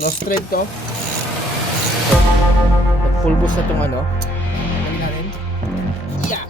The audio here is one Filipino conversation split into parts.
Lost thread to. Full boost na tong ano. Tanggalin natin. Yeah.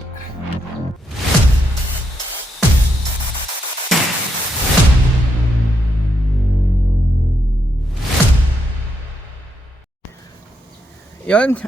Yun,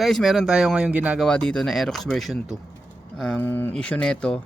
guys, meron tayo ngayong ginagawa dito na Aerox version 2. Ang issue nito,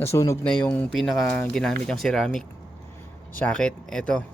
nasunog na yung pinaka ginamit yung ceramic socket. Ito,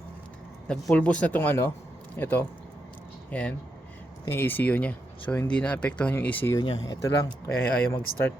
nag full boost na tong ano, ito. Yan, ito yung ECU nya. So hindi na apektuhan yung ECU nya. Ito lang, kaya ayaw mag start.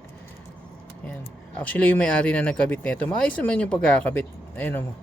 Yan, actually yung may-ari na nagkabit nito, maayos naman yung pagkakabit. Ayun mo,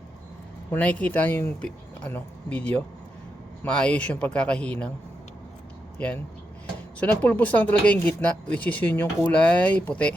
kung nakikita nyo yung ano, video, maayos yung pagkakahinang. Yan. So nagpulbos lang talaga yung gitna, which is yun yung kulay puti.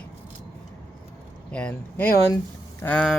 Yan. Ngayon,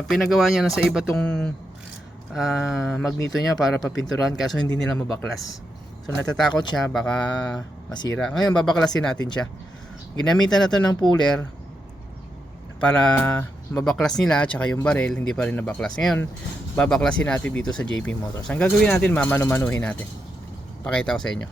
pinagawa niya na sa iba tong magnito niya para papinturan, kaso hindi nila mabaklas. So natatakot siya baka masira. Ngayon babaklasin natin siya. Ginamitan na to ng puller para mabaklas nila, tsaka yung barrel hindi pa rin nabaklas. Ngayon babaklasin natin dito sa JP Motors. Ang gagawin natin, mamano-manuhin natin. Pakita ko sa inyo.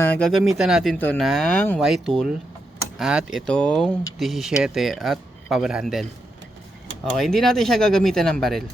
Gagamitan natin to ng Y-tool at itong 17 at power handle. Okay, hindi natin siya gagamitan ng barrel.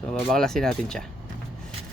So babaklasin natin siya.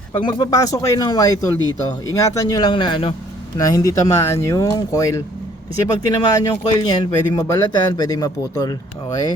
Pag magpapasok kayo ng Y-tool dito, ingatan nyo lang na ano, na hindi tamaan yung coil. Kasi pag tinamaan yung coil niyan, pwedeng mabalatan, pwedeng maputol. Okay?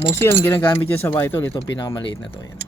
Mostly ang ginagamit dyan sa Y-tool, itong pinakamaliit na to. Yan.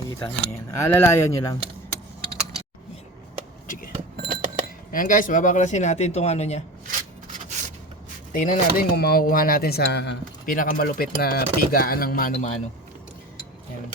Nakikita nyo yan. Alalayan nyo lang. Ayan guys, babaklasin natin itong ano nya. Tingnan natin kung makukuha natin sa pinakamalupit na pigaan ng mano-mano. Ayan.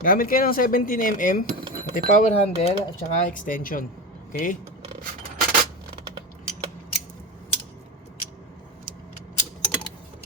Gamit kayo ng 17mm, pati power handle at saka extension. Okay?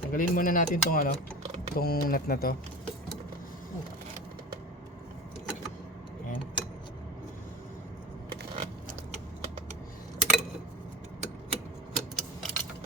Tanggalin muna natin itong ano, itong nut na to.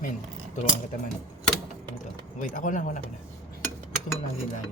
Men, turuan kita man. Ito. Wait, ako na. Ito mo lagi. Yan.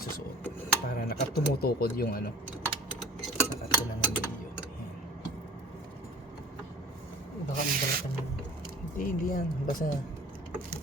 Isusuot. Para nakatumutukod yung ano. Nakato lang ng video. Yan. Baka mabalatan mo. Hindi yan. Basta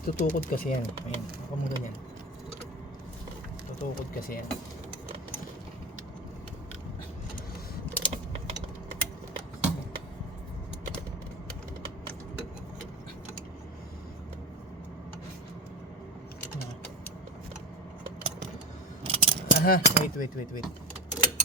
tutukod kasi yan. Ayan. Ako mo ganyan. Tutukod kasi yan. Aha, wait.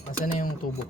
Asan na yung tubo?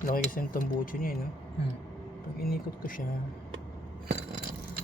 Laki kasi yung tambucho niya, no? Pag inikot ko siya,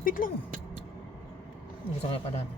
wait lang. Hindi ka kaya kadami.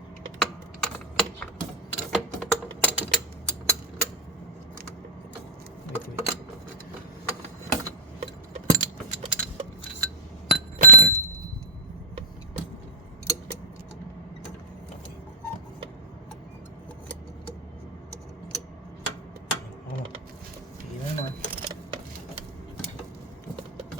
Wait.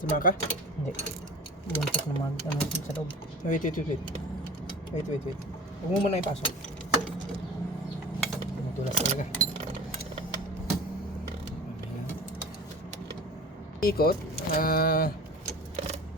Tama ka? Hindi. Buntok naman. Ano sa loob? Wait. Huwag mo muna ipasok. Tumutulas talaga. Ikot.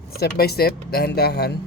Step by step. Dahan-dahan.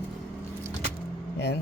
Yan.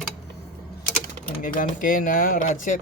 Yan, gagamit kayo ng rod set.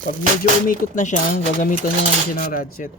Pag medyo umikot na siya, gagamitan nyo naman siya ng rod set.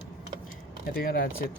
Ito yung rod set.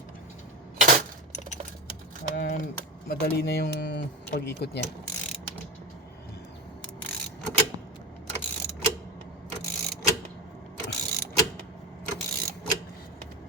Madali na yung pag-ikot niya.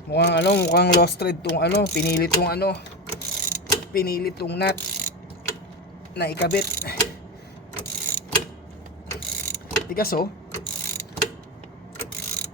Mukhang lost thread tong ano, pinilit tong nut na ikabit. Tigas oh.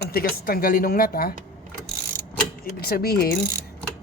Ang tigas tanggalin ng nut ha. Ibig sabihin,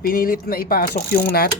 pinilit na ipasok yung nut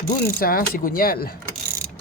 dun sa sigunyal.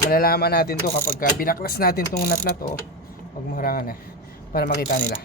Malalaman natin to kapag binaklas natin tong nut na to. Huwag maharangan na. para makita nila.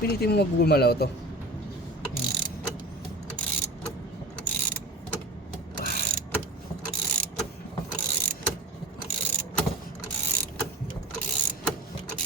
Pilitin mo mag-gumalaw to.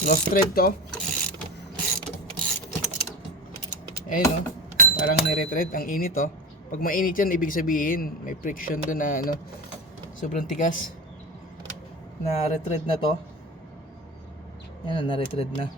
Lost thread to. Ayun, no? Parang nire-thread. Ang init, oh. Pag mainit yan, ibig sabihin may friction doon na ano, sobrang tigas. Na retread na to. Yan, na-retread na.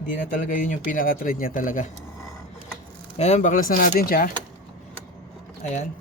Hindi na talaga yun yung pinaka-thread niya talaga. Ayan, baklas na natin siya. Ayan.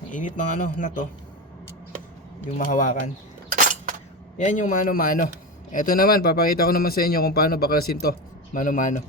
Ang init ng ano na to. Yung mahawakan. Yan yung mano-mano. Ito naman, papakita ko naman sa inyo kung paano baklasin to. Mano-mano.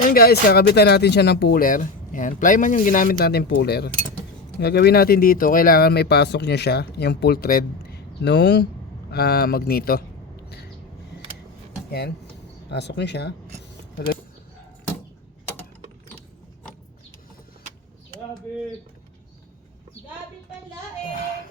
Ayan guys, kakabitan natin siya ng puller. Ayan, plyman yung ginamit natin puller. Gagawin natin dito, kailangan may pasok nyo siya, yung pull thread nung magneto. Ayan, pasok nyo siya. Gabi pala eh.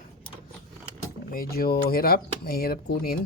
Medyo hirap, mahirap kunin.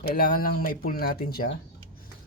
Kailangan lang may pull natin siya.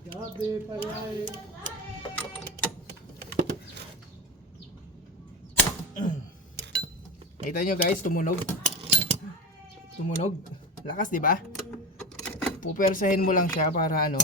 Gabi pala eh. Kita nyo guys, tumunog. Tumunog. Lakas, di ba? Pupersahin mo lang siya para ano.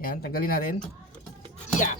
Yan, tanggalin natin. Yeah.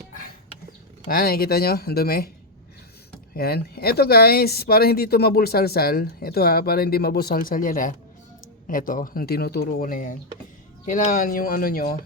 Nakikita nyo, ang dumi. Yan. Ito guys, para hindi ito mabulsalsal. Ito para hindi mabulsalsal yan ha. Ito, ang tinuturo ko na yan. Kailangan yung ano nyo,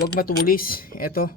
huwag matulis. Ito.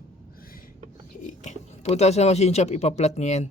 Punta sa machine shop, ipaplat nyo yan.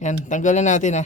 Yan, tanggalan natin ha.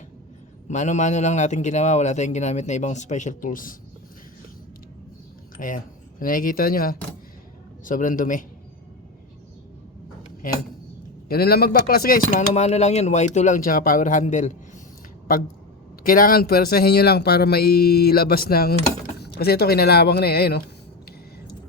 Mano-mano lang natin ginawa. Wala tayong ginamit na ibang special tools. Ayan. Nakikita nyo ha. Sobrang dumi. Ayan. Ganun lang magbaklas guys, mano-mano lang yun, Y2 lang, tsaka power handle. Pag kailangan, pwersahin nyo lang para mailabas ng, kasi ito kinalawang na eh, ayun o.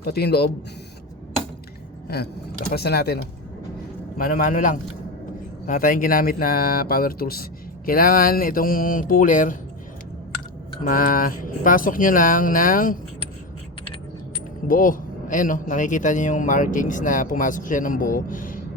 Pati yung loob. Baklas na natin o. Mano-mano lang. Wala tayong ginamit na power tools. Kailangan itong puller, ipasok nyo lang ng buo. Ayun o, nakikita nyo yung markings na pumasok siya ng buo.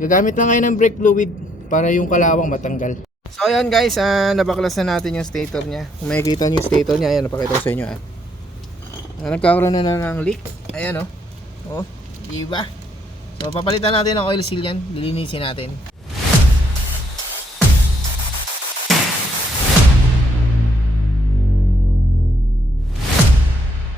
Gagamit lang kayo ng brake fluid para yung kalawang matanggal. So ayan guys, nabaklas na natin yung stator niya. Kung makikita nyo yung stator niya, ayan, napakita ko sa inyo. Nagkakaroon na ng leak. Ayan o. Oh, diba? So papalitan natin ang oil seal yan. Lilinisin natin.